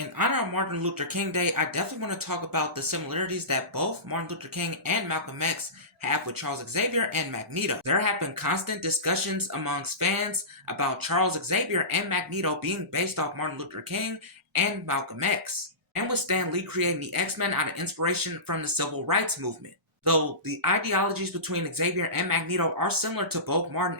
In honor of Martin Luther King Day, I definitely want to talk about the similarities that both Martin Luther King and Malcolm X have with Charles Xavier and Magneto. There have been constant discussions amongst fans about Charles Xavier and Magneto being based off Martin Luther King and Malcolm X, and with Stan Lee creating the X-Men out of inspiration from the Civil Rights Movement. Though the ideologies between Xavier and Magneto are similar to both Martin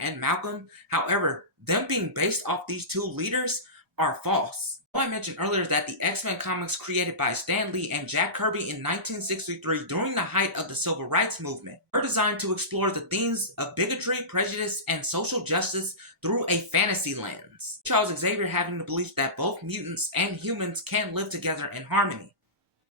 and Malcolm, however, them being based off these two leaders are false. I mentioned earlier that the X-Men comics created by Stan Lee and Jack Kirby in 1963 during the height of the Civil Rights Movement were designed to explore the themes of bigotry, prejudice, and social justice through a fantasy lens. Charles Xavier having the belief that both mutants and humans can live together in harmony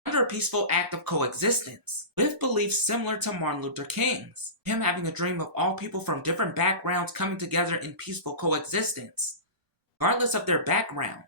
under a peaceful act of coexistence, with beliefs similar to Martin Luther King's. Him having a dream of all people from different backgrounds coming together in peaceful coexistence, regardless of their background.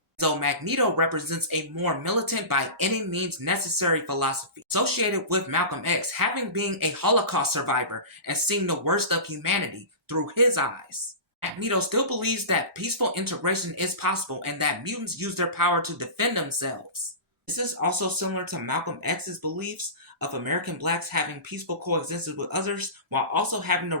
So Magneto represents a more militant by any means necessary philosophy, associated with Malcolm X having been a Holocaust survivor and seeing the worst of humanity through his eyes. Magneto still believes that peaceful integration is possible and that mutants use their power to defend themselves. This is also similar to Malcolm X's beliefs of American blacks having peaceful coexistence with others while also having the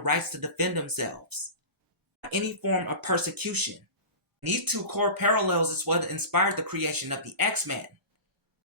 rights to defend themselves from any form of persecution. These two core parallels is what inspired the creation of the X-Men.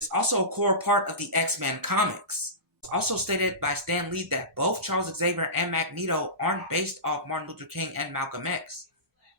It's also a core part of the X-Men comics. It's also stated by Stan Lee that both Charles Xavier and Magneto aren't based off Martin Luther King and Malcolm X.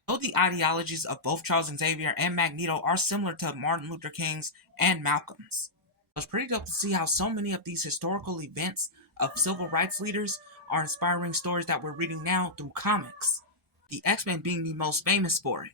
Though the ideologies of both Charles Xavier and Magneto are similar to Martin Luther King's and Malcolm's. It's pretty dope to see how so many of these historical events of civil rights leaders are inspiring stories that we're reading now through comics, the X-Men being the most famous for it.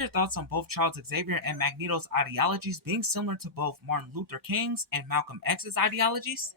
Your thoughts on both Charles Xavier and Magneto's ideologies being similar to both Martin Luther King's and Malcolm X's ideologies?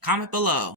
Comment below.